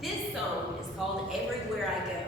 This song is called Everywhere I Go.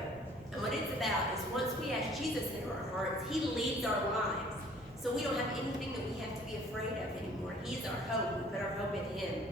And what it's about is once we ask Jesus into our hearts, he leads our lives. So we don't have anything that we have to be afraid of anymore. He's our hope. We put our hope in him.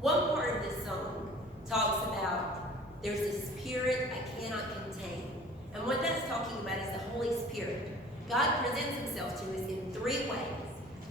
One part of this song talks about there's a spirit I cannot contain. And what that's talking about is the Holy Spirit. God presents himself to us in three ways.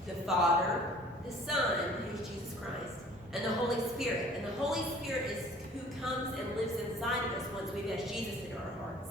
The Father, the Son, who's Jesus Christ, and the Holy Spirit. And the Holy Spirit is who comes and lives inside of us once we've asked Jesus into our hearts.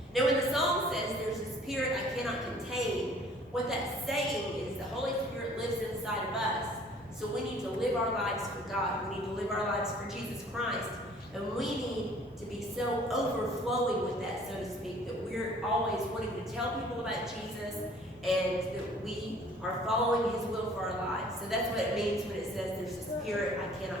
Now when the song says there's a spirit I cannot contain, what that's saying is the Holy Spirit lives inside of us. So we need to live our lives for God. We need to live our lives for Jesus Christ. And we need to be so overflowing with that, so to speak, that we're always wanting to tell people about Jesus and that we are following his will for our lives. So that's what it means when it says there's a spirit I cannot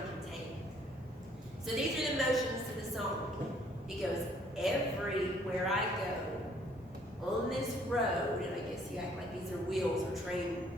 contain. So these are the motions to the song. It goes, everywhere I go, on this road, and I guess you act like these are wheels or train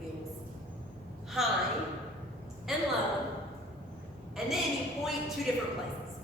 wheels, high and low, and then you point two different places.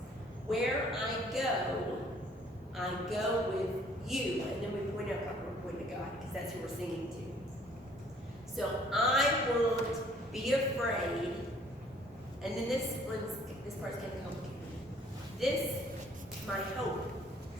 Where I go with you. And then we point out like we're pointing to God, because that's who we're singing to. So I won't be afraid. And then this part's kind of complicated. This, my hope.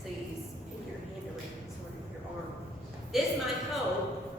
So you pin your hand around sort of your arm. This, my hope.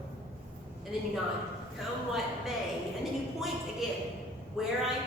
And then you nod. Come what may. And then you point again. Where I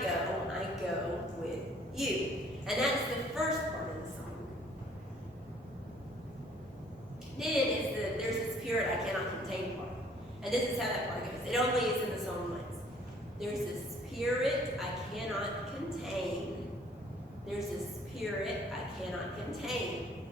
go with you. And that's the first part of the song. Then is there's a spirit I cannot contain part. And this is how that part goes. It only is in the song once. There's a spirit I cannot contain. There's a spirit I cannot contain.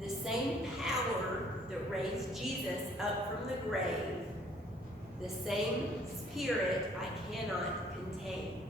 The same power that raised Jesus up from the grave, the same spirit I cannot contain.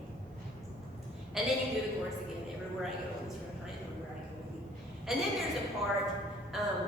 And then you do the chorus again. Everywhere I go, on this road, high and everywhere I go with you. And then there's a part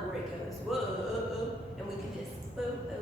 where it goes, whoa, and we can just, whoa, whoa,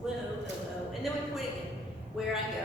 whoa, whoa, whoa, and then we point again. Where I go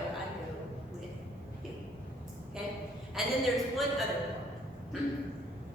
with you. Okay? And then there's one other part.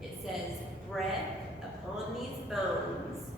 It says, breath upon these bones,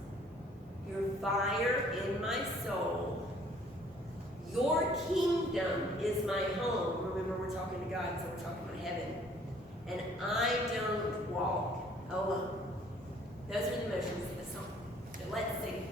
your fire in my soul, your kingdom is my home. Remember, we're talking to God, so we're talking about heaven. And I don't walk alone. Those are the motions of the song. So let's sing.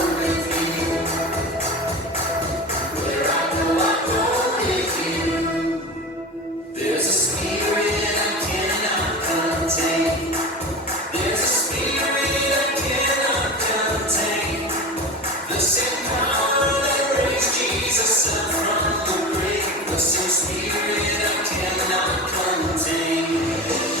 Spirit I cannot contain.